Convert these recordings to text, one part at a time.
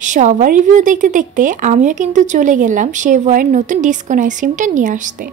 সবার রিভিউ দেখতে দেখতে আমিও কিন্তু চলে গেলাম শেভওয়ের নতুন ডিসকন আইসক্রিমটা নিয়ে আসতে।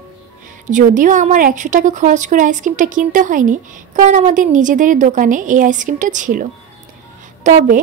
যদিও আমার 100 টাকা খরচ করে আইসক্রিমটা কিনতে হয়নি, কারণ আমাদের নিজেদের দোকানে এই আইসক্রিমটা ছিল। তবে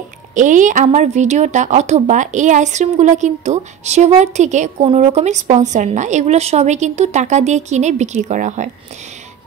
এই আমার ভিডিওটা অথবা এই আইসক্রিমগুলো কিন্তু শেভওয়ের থেকে কোনো রকমের স্পন্সর না, এগুলো সবই কিন্তু টাকা দিয়ে কিনে বিক্রি করা হয়।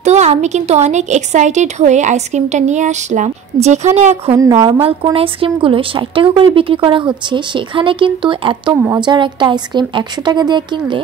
তো আমি কিন্তু অনেক এক্সাইটেড হয়ে আইসক্রিমটা নিয়ে আসলাম। যেখানে এখন নর্মাল কোন আইসক্রিমগুলো 60 টাকা করে বিক্রি করা হচ্ছে, সেখানে কিন্তু এত মজার একটা আইসক্রিম 100 টাকা দিয়ে কিনলে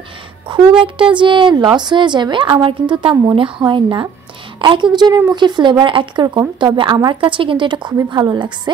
খুব একটা যে লস হয়ে যাবে আমার কিন্তু তা মনে হয় না। এক একজনের মুখে ফ্লেভার এক এক রকম, তবে আমার কাছে কিন্তু এটা খুবই ভালো লাগছে,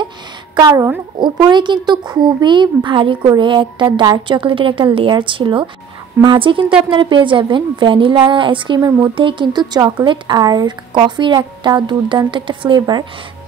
কারণ উপরে কিন্তু খুবই ভারী করে একটা ডার্ক চকলেটের একটা লেয়ার ছিল। মাঝে কিন্তু আপনারা পেয়ে যাবেন ভ্যানিলা আইসক্রিমের মধ্যেই কিন্তু চকলেট আর কফির একটা দুর্দান্ত একটা ফ্লেভার।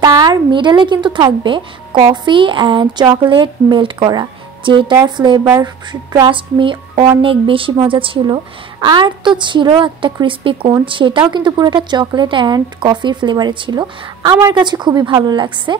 তার মিডলে কিন্তু থাকবে কফি অ্যান্ড চকলেট মেল্ট করা, যেটার ফ্লেভার ট্রাস্ট মি অনেক বেশি মজা ছিল। আর তো ছিল একটা ক্রিস্পি কোন, সেটাও কিন্তু পুরোটা চকলেট অ্যান্ড কফির ফ্লেভারে ছিল। আমার কাছে খুবই ভালো লাগছে।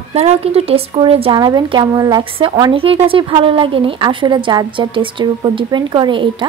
আপনারাও কিন্তু টেস্ট করে জানাবেন কেমন লাগছে। অনেকের কাছেই ভালো লাগেনি, আসলে যার যার টেস্টের উপর ডিপেন্ড করে এটা।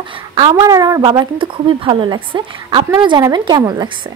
আমার আর আমার বাবার কিন্তু খুবই ভালো লাগছে। আপনারাও জানাবেন কেমন লাগছে।